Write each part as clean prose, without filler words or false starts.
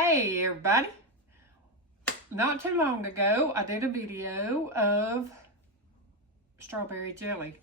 Hey everybody, not too long ago I did a video of strawberry jelly.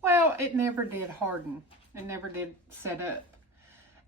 Well, it never did harden, it never did set up,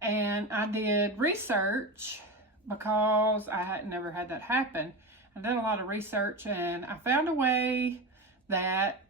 and I did research because I had never had that happen. I did a lot of research and I found a way that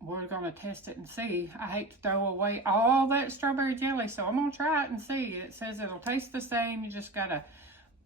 we're going to test it and see. I hate to throw away all that strawberry jelly, so I'm going to try it and see. It says it'll taste the same. You just got to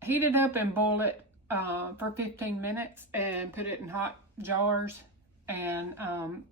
heat it up and boil it for 15 minutes and put it in hot jars and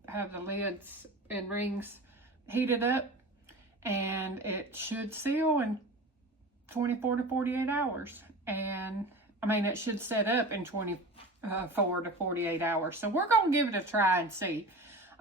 have the lids and rings heated up, and it should seal in 24 to 48 hours. And I mean, it should set up in 24 to 48 hours. So we're going to give it a try and see.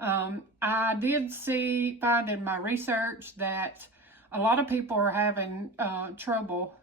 I did find in my research that a lot of people are having trouble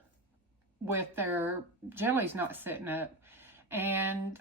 with their jellies not setting up. And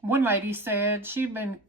one lady said she'd been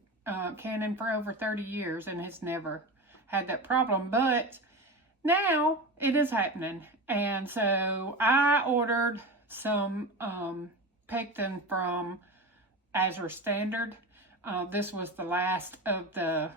canning for over 30 years and has never had that problem, but now it is happening. And so I ordered some pectin from Azure Standard. This was the last of the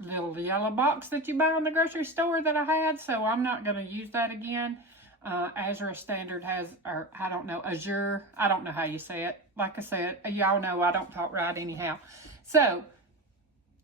little yellow box that you buy in the grocery store that I had, so I'm not going to use that again. Azure Standard has, or I don't know, Azure, I don't know how you say it. Like I said, y'all know I don't talk right anyhow. So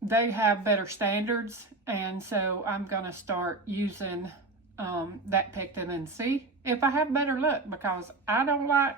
they have better standards, and so I'm going to start using that pectin and see if I have better luck, because I don't like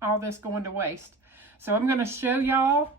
all this going to waste. So I'm going to show y'all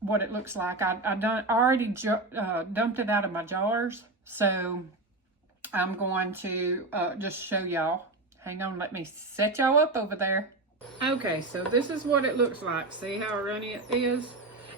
what it looks like. I already dumped it out of my jars, so I'm going to just show y'all. Hang on, let me set y'all up over there. Okay, so this is what it looks like. See how runny it is?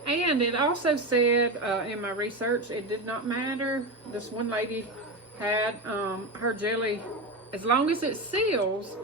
And it also said in my research, it did not matter. This one lady had her jelly, as long as it seals,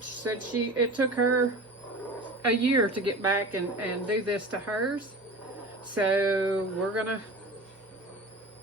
she said it took her a year to get back and do this to hers. So we're gonna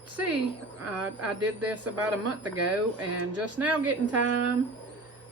see. I did this about a month ago and just now getting time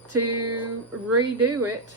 to redo it.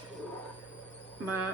My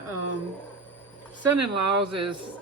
son-in-law's is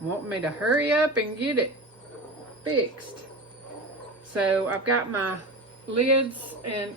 wanting me to hurry up and get it fixed. So I've got my lids and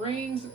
rings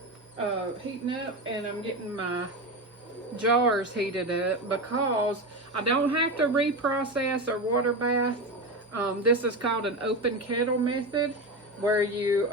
heating up, and I'm getting my jars heated up because I don't have to reprocess or water bath. This is called an open kettle method, where you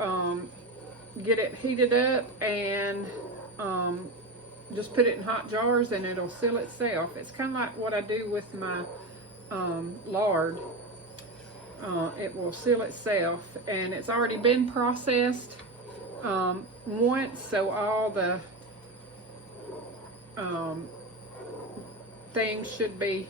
get it heated up and just put it in hot jars and it'll seal itself. It's kind of like what I do with my lard. It will seal itself, and it's already been processed once, so all the things should be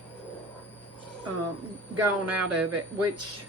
gone out of it, which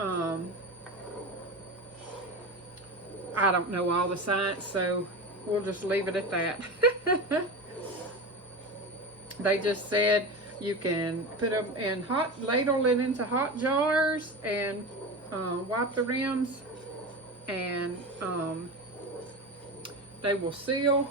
I don't know all the science, so we'll just leave it at that. They just said you can put them in ladle it into hot jars and wipe the rims, and they will seal.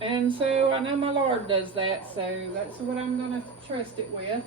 And so I know my lard does that, so that's what I'm going to trust it with.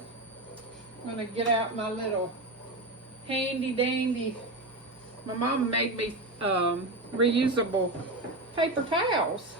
I'm going to get out my little handy dandy. My mom made me reusable paper towels,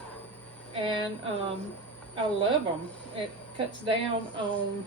and I love them. It cuts down on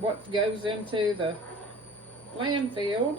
what goes into the landfill,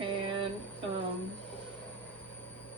and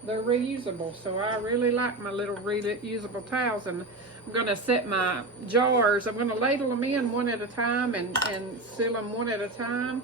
they're reusable, so I really like my little reusable towels. And I'm going to set my jars, I'm going to ladle them in one at a time and seal them one at a time,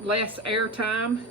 less air time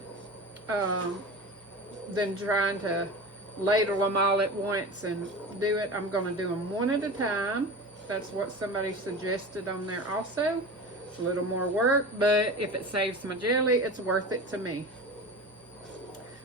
than trying to ladle them all at once and do it. I'm going to do them one at a time. That's what somebody suggested on there also. It's a little more work, but if it saves my jelly, it's worth it to me.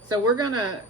So we're going to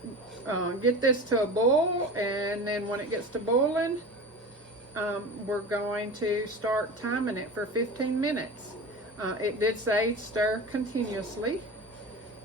get this to a boil, and then when it gets to boiling, we're going to start timing it for 15 minutes. It did say stir continuously.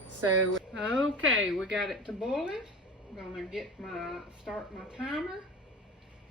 So, okay, we got it to boiling. I'm gonna start my timer,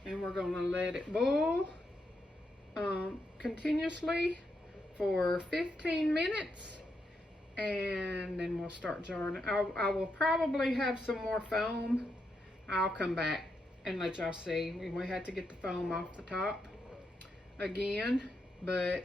and we're gonna let it boil continuously for 15 minutes, and then we'll start jarring it. I will probably have some more foam. I'll come back and let y'all see. We have to get the foam off the top again, but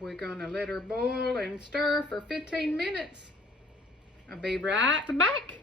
we're gonna let her boil and stir for 15 minutes. I'll be right back.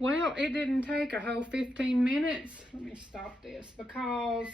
Well, it didn't take a whole 15 minutes. Let me stop this because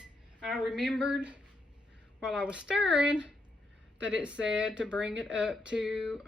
I remembered while I was stirring that it said to bring it up to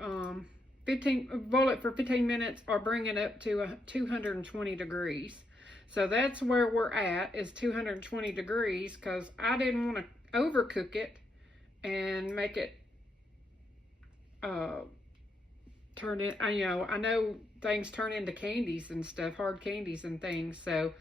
boil it for 15 minutes or bring it up to 220 degrees. So that's where we're at, is 220 degrees, because I didn't want to overcook it and make it turn in, I know things turn into candies and stuff, hard candies and things, so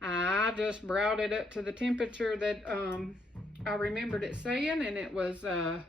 I just brought it up to the temperature that I remembered it saying, and it was, I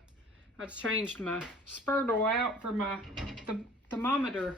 changed my spurtle out for the thermometer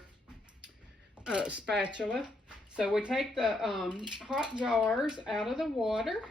spatula. So we take the hot jars out of the water.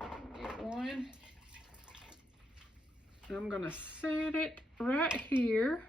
Get one. I'm gonna set it right here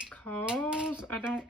because I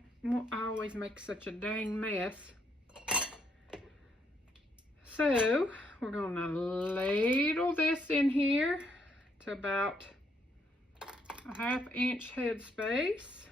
always make such a dang mess. So we're gonna ladle this in here to about a 1/2 inch headspace.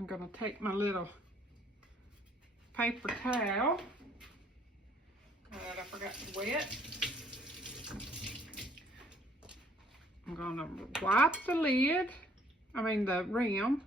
I'm gonna take my little paper towel that I forgot to wet. I'm gonna wipe the the rim.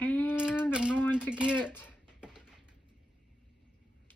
And I'm going to get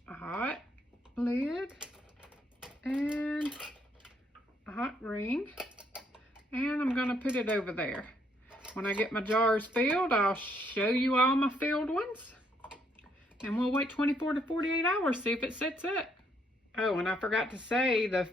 a hot lid and a hot ring, and I'm going to put it over there. When I get my jars filled, I'll show you all my filled ones, and we'll wait 24 to 48 hours, see if it sets up. Oh, and I forgot to say the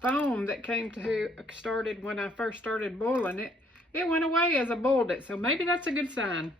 foam that started when I first started boiling it, it went away as I boiled it, so maybe that's a good sign.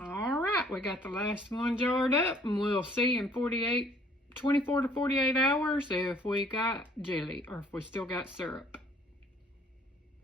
All right, we got the last one jarred up, and we'll see in 24 to 48 hours if we got jelly or if we still got syrup.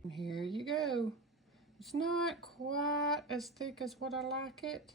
And here you go. It's not quite as thick as what I like it,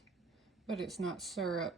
but it's not syrup.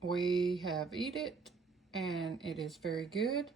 We have eaten it, and it is very good.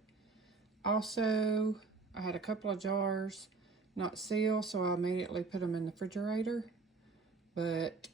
Also, I had a couple of jars not sealed, so I immediately put them in the refrigerator. But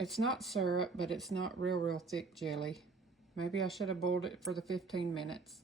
it's not syrup, but it's not real thick jelly. Maybe I should have boiled it for the 15 minutes.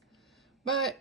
But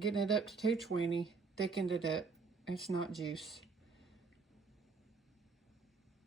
getting it up to 220 thickened it up. It's not juice.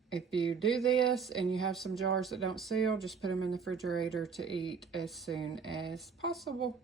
If you do this and you have some jars that don't seal, just put them in the refrigerator to eat as soon as possible.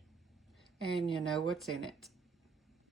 And you know what's in it.